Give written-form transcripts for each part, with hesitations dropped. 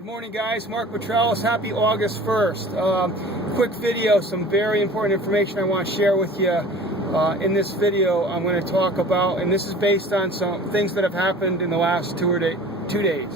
Good morning, guys. Mark Petralis. Happy August 1st. Quick video, some very important information I want to share with you. In this video, I'm going to talk about, and this is based on some things that have happened in the last 2 days.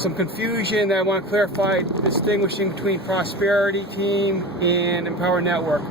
Some confusion that I want to clarify, distinguishing between Prosperity Team and Empower Network.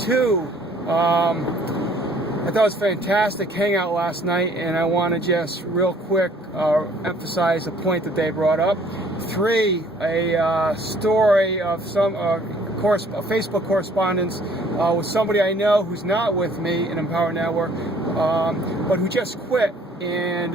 2, I thought it was a fantastic hangout last night, and I want to just real quick emphasize a point that they brought up. 3, a story of some Facebook correspondence with somebody I know who's not with me in Empower Network, but who just quit, and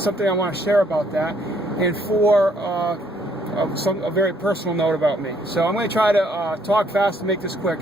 something I want to share about that. And 4, a very personal note about me. So I'm going to try to talk fast and make this quick.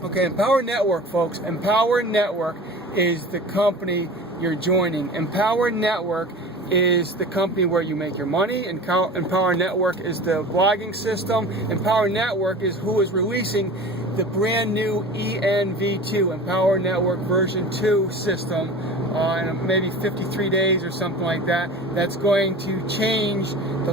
Okay, Empower Network, folks. Empower Network is the company you're joining. Empower Network is the company where you make your money. Empower Network is the blogging system. Empower Network is who is releasing the brand new ENV2, Empower Network version 2 system, in maybe 53 days or something like that. That's going to change the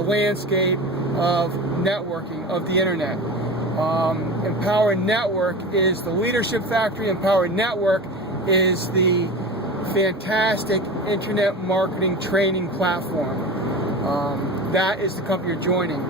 landscape of networking, of the internet. Empower Network is the leadership factory. Empower Network is the fantastic internet marketing training platform. That is the company you're joining.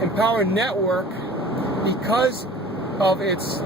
Empower Network, because of its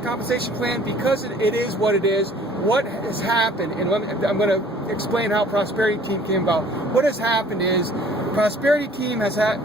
compensation plan, because it is what it is, what has happened, and I'm going to explain how Prosperity Team came about. What has happened is Prosperity Team has had,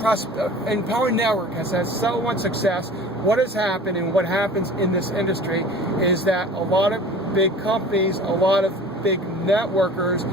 Empower Network has had so much success. What has happened and what happens in this industry is that a lot of big companies, a lot of big networkers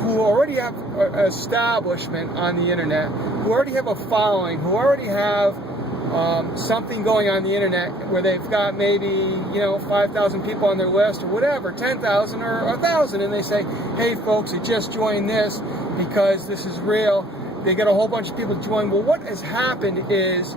who already have an establishment on the internet, who already have a following, who already have something going on the internet where they've got maybe 5,000 people on their list or whatever, 10,000 or 1,000, and they say, hey folks, I just joined this because this is real. They get a whole bunch of people to join. Well, what has happened is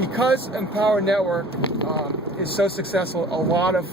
because Empower Network is so successful, a lot of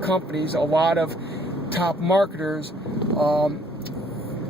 companies, a lot of top marketers,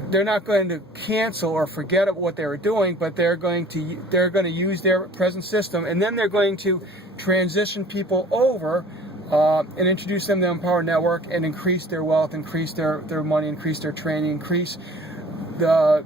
they're not going to cancel or forget what they were doing, but they're going to use their present system, and then they're going to transition people over and introduce them to Empower Network and increase their wealth, increase their money, increase their training, increase their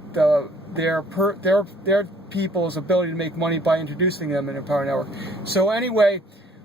people's ability to make money by introducing them in Empower Network. So anyway,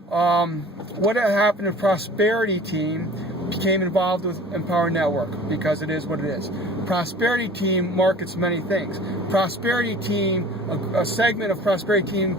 what happened in Prosperity Team became involved with Empower Network because it is what it is. Prosperity Team markets many things. Prosperity Team, a segment of Prosperity Team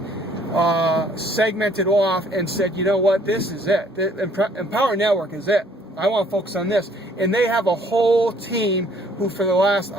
segmented off and said, you know what, this is it. Empower Network is it. I want to focus on this. And they have a whole team who for the last,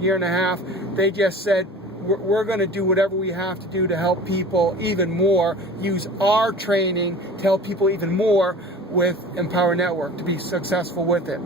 year and a half, they just said, we're going to do whatever we have to do to help people even more, use our training to help people even more with Empower Network, to be successful with it.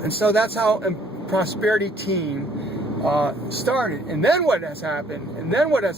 And so that's how Prosperity Team started. And then what has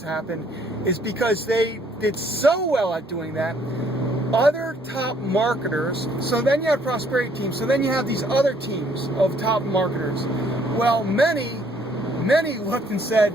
happened is because they did so well at doing that, other top marketers, so then you have Prosperity Team, so then you have these other teams of top marketers. Well, many looked and said,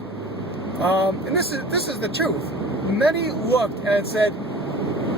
and this is the truth, many looked and said,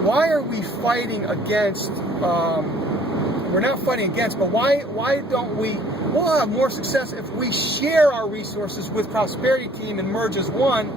why are we fighting against, we're not fighting against, but why don't we'll have more success if we share our resources with Prosperity Team and merge as one,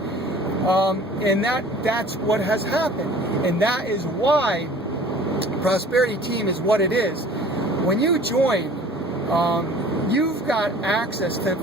and that's what has happened. And that is why Prosperity Team is what it is. When you join, you've got access to,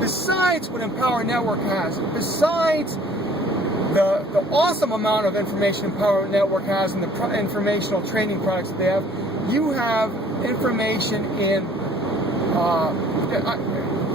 besides what Empower Network has, besides the awesome amount of information Empower Network has and the informational training products that they have, you have information in,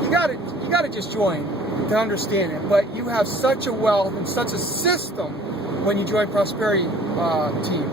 you gotta just join to understand it, but you have such a wealth and such a system when you join Prosperity Team.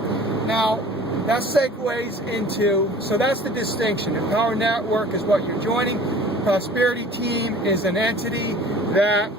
Now, that segues into, so that's the distinction. Empower Network is what you're joining. Prosperity Team is an entity that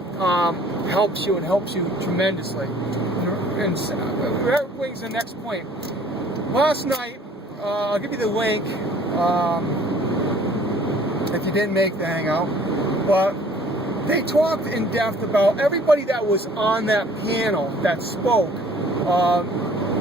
helps you. It helps you tremendously. And that brings the next point. Last night, I'll give you the link if you didn't make the hangout. But they talked in depth about everybody that was on that panel that spoke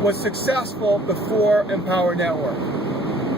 was successful before Empower Network.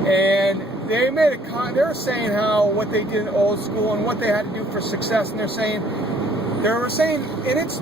And they made they were saying how what they did in old school and what they had to do for success, and they were saying, and it's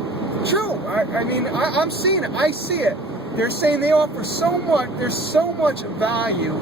true. I mean, I'm seeing it. I see it. They're saying they offer so much. There's so much value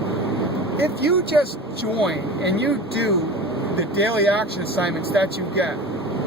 if you just join and you do the daily action assignments that you get.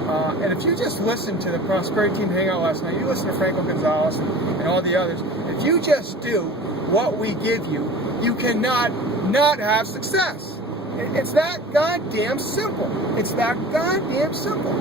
And if you just listen to the Prosperity Team Hangout last night, you listen to Franco Gonzalez and all the others. If you just do what we give you, you cannot not have success. It's that goddamn simple. It's that goddamn simple.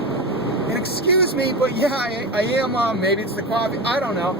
And excuse me, but yeah, I am, maybe it's the coffee, I don't know.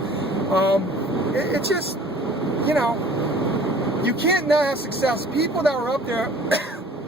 It's just, you know, you can't not have success. People that were up there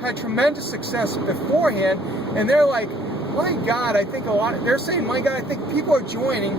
had tremendous success beforehand, and they're like, my God, I think they're saying, my God, I think people are joining,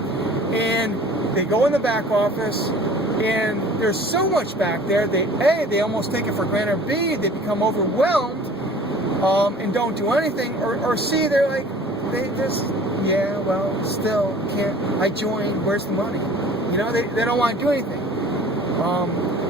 and they go in the back office, and there's so much back there, they almost take it for granted, or B, they become overwhelmed, and don't do anything, or C, they're like, they just, yeah, well, still can't, I joined, where's the money? You know, they don't want to do anything.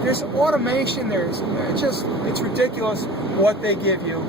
There's automation, it's ridiculous what they give you.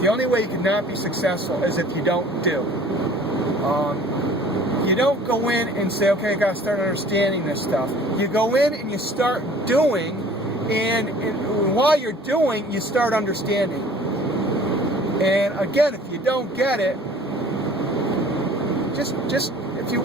The only way you can not be successful is if you don't do. You don't go in and say, okay, I got to start understanding this stuff. You go in and you start doing, and while you're doing, you start understanding. And again, if you don't get it, just if you,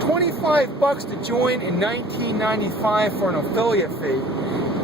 $25 to join in 1995 for an affiliate fee.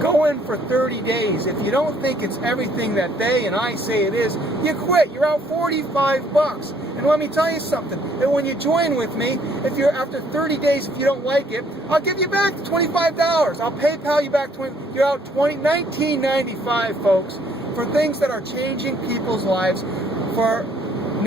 Go in for 30 days. If you don't think it's everything that they and I say it is, you quit. You're out $45. And let me tell you something, that when you join with me, if you're after 30 days, if you don't like it, I'll give you back $25. I'll PayPal you back you're out $19.95, folks, for things that are changing people's lives.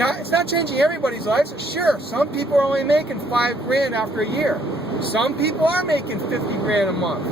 It's not changing everybody's lives. Sure, some people are only making $5 grand after a year. Some people are making 50 grand a month.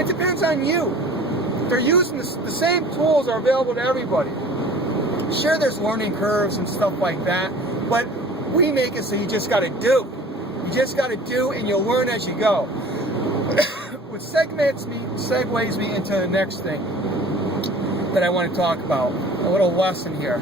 It depends on you. They're using the same tools are available to everybody. Sure, there's learning curves and stuff like that, but we make it so you just got to do. You just got to do, and you'll learn as you go. Which segues me into the next thing that I want to talk about. A little lesson here.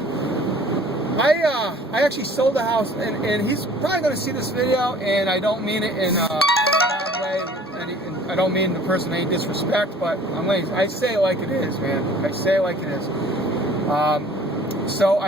I actually sold a house, and he's probably going to see this video, and I don't mean it in a bad way. I don't mean the person any disrespect, but I say it like it is, man. I say it like it is. So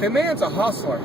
the man's a hustler.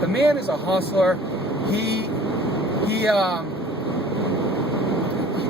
The man is a hustler.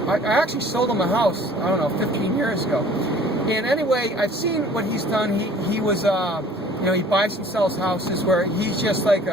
I actually sold him a house, I don't know, 15 years ago. And anyway, I've seen what he's done. He was, he buys and sells houses where he's just like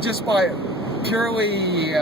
just by purely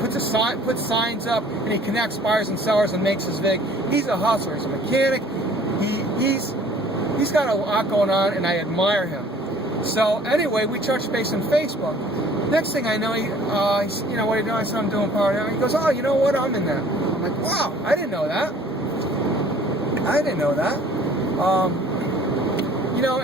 puts signs up, and he connects buyers and sellers and makes his vig. He's a hustler. He's a mechanic. He's got a lot going on, and I admire him. So anyway, we touched base on Facebook. Next thing I know, he said, what are you doing? I said, I'm doing power now. He goes, oh, you know what? I'm in that. I'm like, wow, I didn't know that.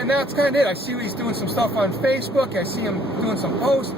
And that's kind of it. I see he's doing some stuff on Facebook. I see him doing some posts.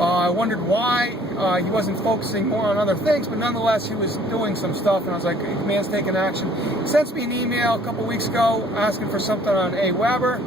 I wondered why he wasn't focusing more on other things, but nonetheless, he was doing some stuff, and I was like, the man's taking action. He sent me an email a couple weeks ago asking for something on AWeber,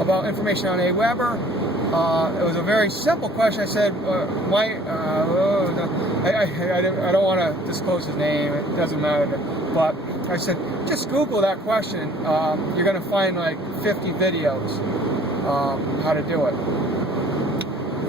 about information on AWeber. It was a very simple question. I said, I don't want to disclose his name. It doesn't matter. But I said, just Google that question. You're going to find like 50 videos how to do it.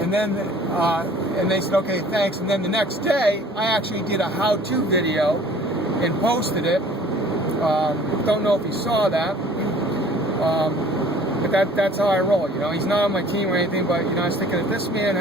And then, and they said, okay, thanks. And then the next day, I actually did a how-to video and posted it. Don't know if you saw that. But that's how I roll. He's not on my team or anything, but I was thinking that this man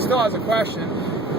still has a question.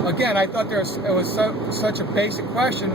Again, I thought it was such a basic question.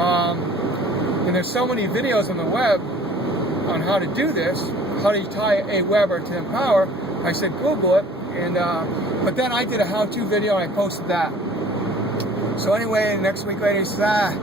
And there's so many videos on the web on how to do this. How do you tie AWeber to Empower? I said Google it, and but then I did a how-to video and I posted that. So anyway, next week later he says,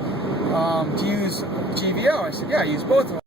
GVO. I said, yeah, I use both of them.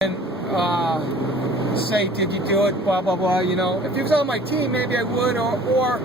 And say, did you do it, blah, blah, blah, you know. If he was on my team, maybe I would, or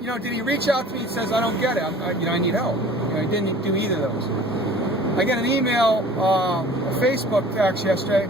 you know, did he reach out to me and says, I don't get it, I need help. You know, he didn't do either of those. I got an email, a Facebook text yesterday,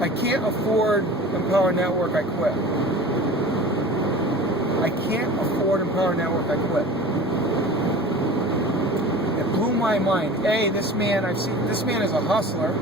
I can't afford Empower Network, I quit. I can't afford Empower Network, I quit. It blew my mind. This man, this man is a hustler.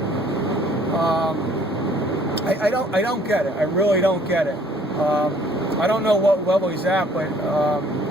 I don't get it. I really don't get it. I don't know what level he's at, but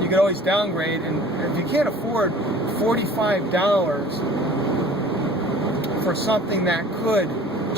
you can always downgrade. And if you can't afford $45 for something that could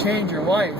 change your life,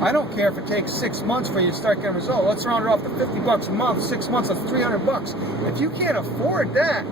I don't care if it takes 6 months for you to start getting results. Let's round it off to $50 a month. 6 months of $300. If you can't afford that,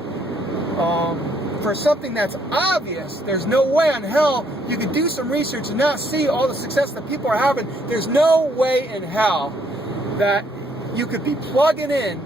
for something that's obvious, there's no way in hell you could do some research and not see all the success that people are having. There's no way in hell that you could be plugging in.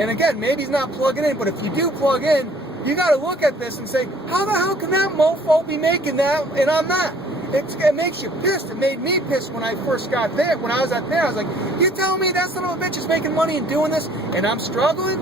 And again, maybe he's not plugging in, but if you do plug in, you got to look at this and say, how the hell can that mofo be making that and I'm not? It makes you pissed. It made me pissed when I first got there. When I was out there, I was like, you telling me that son of a bitch is making money and doing this and I'm struggling?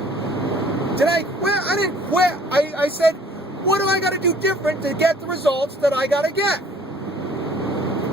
Did I quit? I didn't quit. I said, what do I got to do different to get the results that I got to get?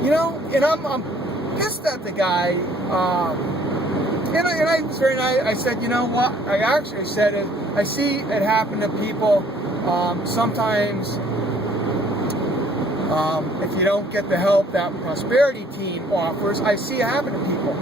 You know, and I'm pissed at the guy. And I was very nice. I said, you know what? I actually said it. I see it happen to people. Sometimes, if you don't get the help that Prosperity Team offers, I see it happen to people.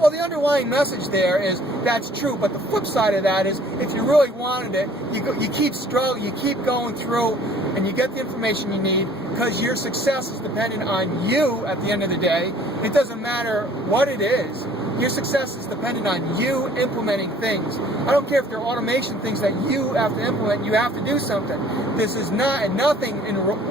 Well, the underlying message there is that's true, but the flip side of that is if you really wanted it, you keep struggling, you keep going through, and you get the information you need because your success is dependent on you at the end of the day. It doesn't matter what it is. Your success is dependent on you implementing things. I don't care if they're automation things that you have to implement, you have to do something. This is not, nothing in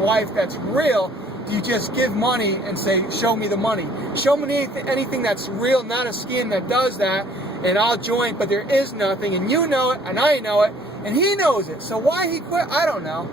life that's real. You just give money and say, show me the money. Show me anything that's real, not a scheme that does that, and I'll join, but there is nothing, and you know it, and I know it, and he knows it. So why he quit, I don't know.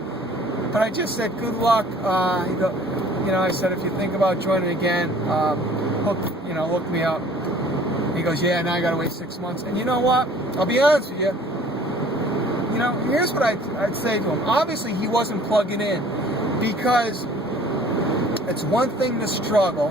But I just said, good luck. I said, if you think about joining again, look me up. He goes, yeah, now I got to wait 6 months. And you know what? I'll be honest with you. You know, here's what I'd say to him. Obviously, he wasn't plugging in because it's one thing to struggle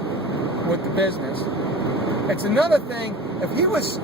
with the business. It's another thing, if he was,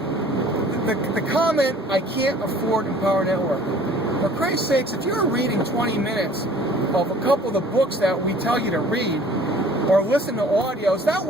the comment, I can't afford Empower Network. For Christ's sakes, if you're reading 20 minutes of a couple of the books that we tell you to read, or listen to audios, that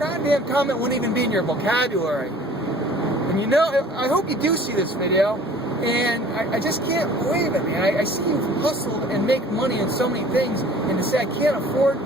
goddamn comment wouldn't even be in your vocabulary. And you know, I hope you do see this video. And I just can't believe it, man. I see you hustle and make money in so many things, and to say I can't afford,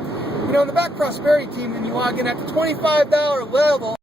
you know, in the Back Prosperity Team, then you log in at the $25 level,